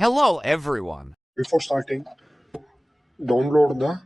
Hello, everyone. Before starting, download the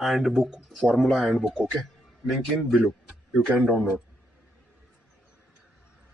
handbook, formula handbook, okay? Link in below. You can download.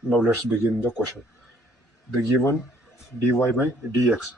Now let's begin the question. The given dy by dx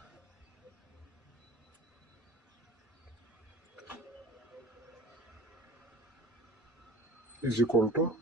is equal to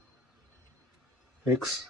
x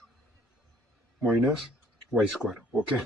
minus y square, okay?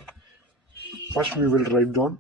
First we will write down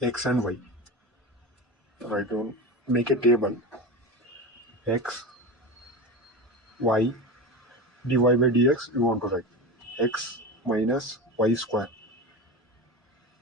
x and y. Write down, make a table x, y, dy by dx. You want to write x minus y square,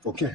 okay?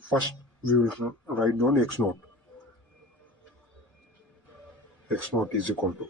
First we will write down x naught. X naught is equal to,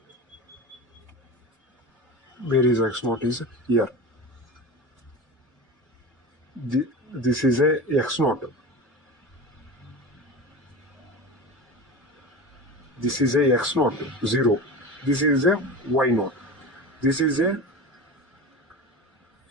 where is x naught? Is here. This is a x naught. This is a x naught, 0. This is a y naught. This is a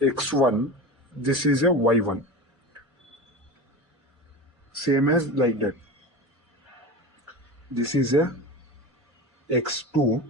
x1. This is a y1. Same as like that. This is a x2.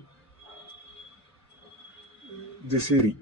This is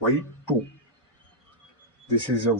y2. This is a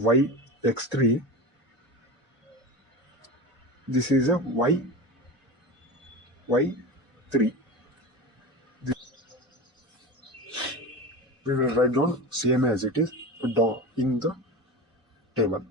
x3. This is a y3. We will write down same as it is down in the table.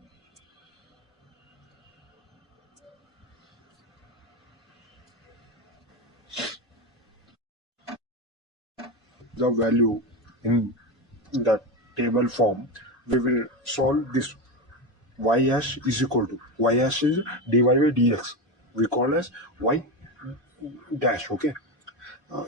The value in the table form, we will solve this. Y hash is equal to, y hash is dy by dx, we call as y dash, okay,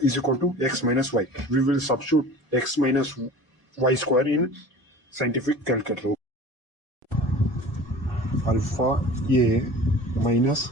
is equal to x minus y. We will substitute x minus y square in scientific calculator. Alpha a minus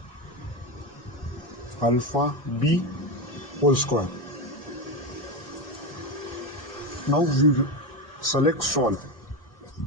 alpha b whole square. Now we select solve.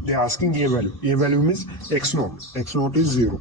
They are asking a value. A value means x naught. X naught is 0.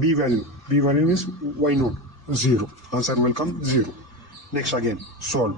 B value. B value means y naught. 0. Answer will come 0. Next again solve.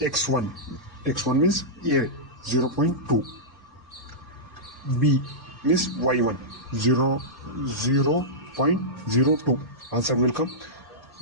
X1. X1 means a 0.2. B means y1 0.02. Answer will come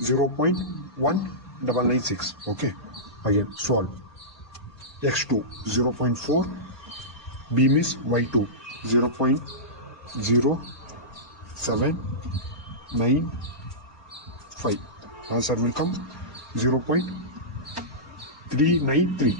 0.1996. Okay. Again solve. X2 0.4. B means y2 0.0795. Answer will come 0.393.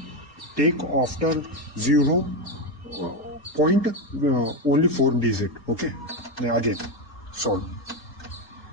Take after 0 point only 4 digit. Okay. Now again solve.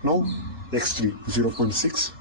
Now x3 0.6.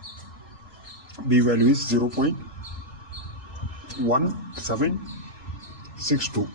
B value is 0.1762.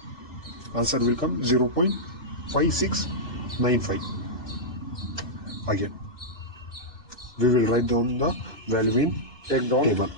Answer will come 0.5695. Again we will write down the value in take down table.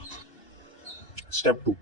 Step 2.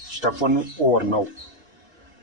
Step 1 over now.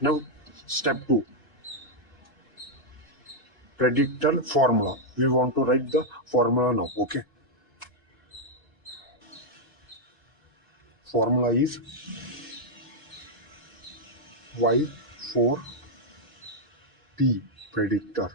Now step 2. Predictor formula. We want to write the formula now. Okay. Formula is y4t predictor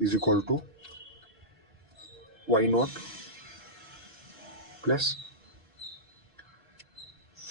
is equal to y naught plus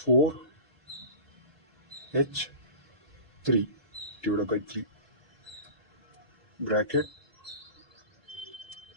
4h3 divided by 3 bracket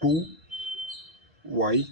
2y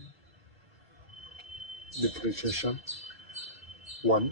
differentiation 1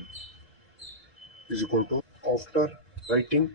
is equal to, after writing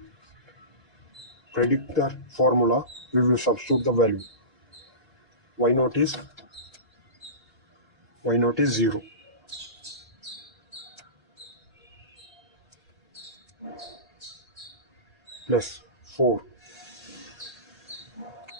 predictor formula, we will substitute the value. Y naught is 0. Plus 4.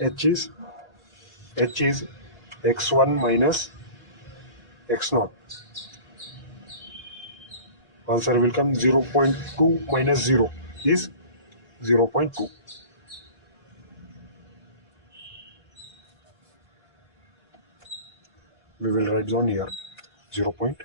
H is x1 minus x naught Answer will come 0.2 minus 0 is 0.2. We will write down here 0.2.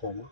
Comma.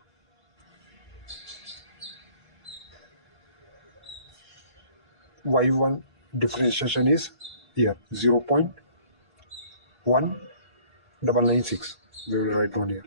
Y1 differentiation is here 0.1996. We will write down here.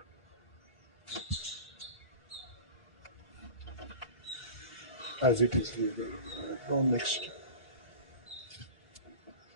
As it is, we will write down next.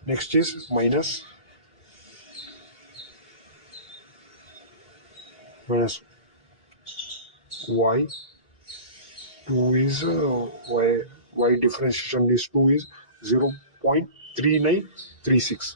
Next is minus y. 2 is y differentiation is 2 is 0.3936.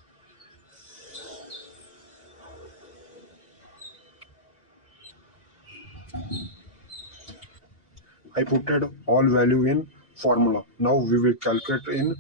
I put all value in formula. Now we will calculate in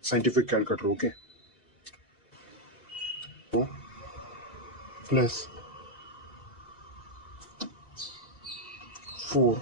scientific calculator. Okay. Plus 4.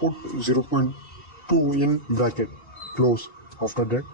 Put 0.2 in bracket. Close. After that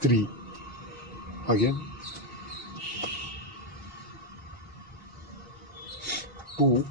3. Again 2.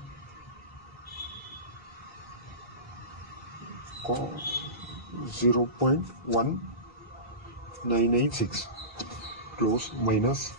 0.1996 close minus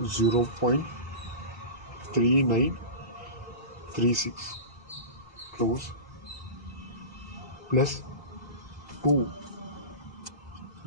0.3936 close plus 2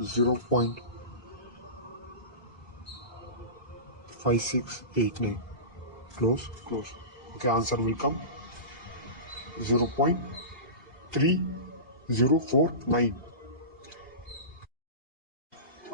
0.5689 close. Okay, answer will come 0.3049.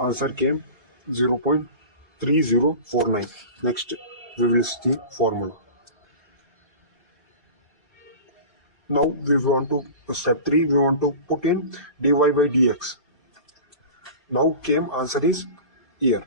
Answer came 0.3049. Next, we will see formula. Now we want to step 3. We want to put in dy by dx. Now came answer is here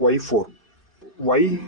y4. Y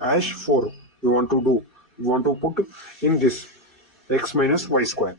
hash 4 we want to do. We want to put in this x minus y square.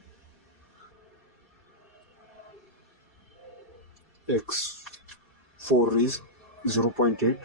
X4 is 0.8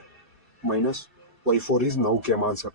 minus y4 is now came answer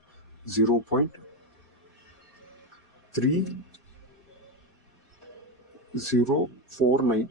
0.3049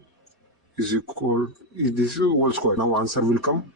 is equal, this is whole square. Now answer will come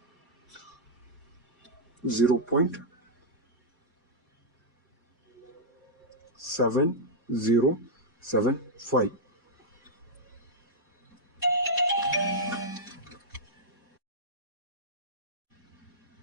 0.7075.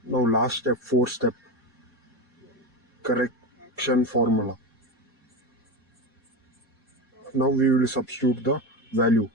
Now last step, 4th step, correction formula. Now we will substitute the value.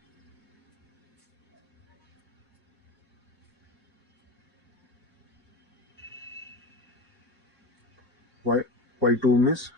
Y2 means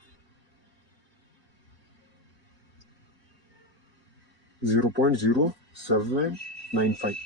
0.0795.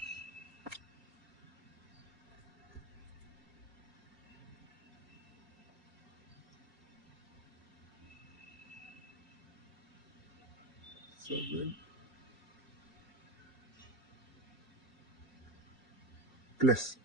Plus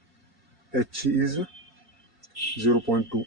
H is 0.2.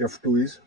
F2 is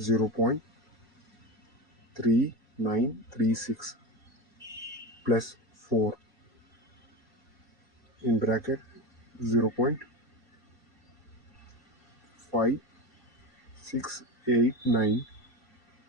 0.3936 plus 4 in bracket 0.5689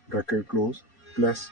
bracket close plus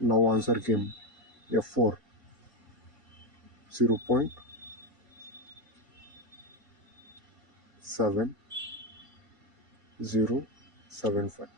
now answer came F4 0.7 0.075.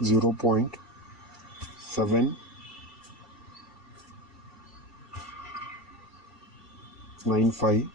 0.795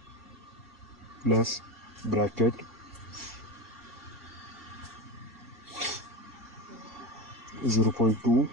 plus bracket 0.2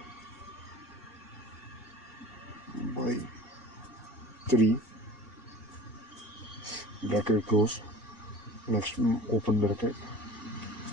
by 3 bracket close, next open bracket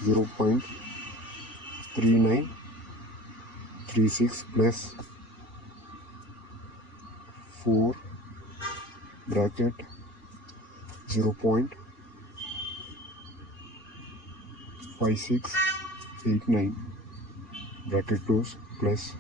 0.3936 plus 4 bracket 0.5689 bracket close plus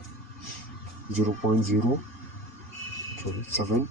0.075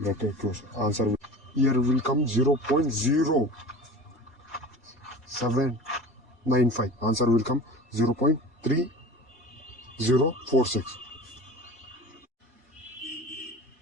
bracket close. Answer here will come 0.0795. Answer will come 0.3046.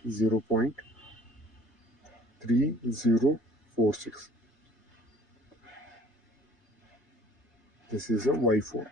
0.3046. This is a y4.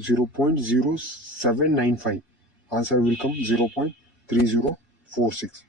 Zero point 0.0795. Answer will come 0.3046.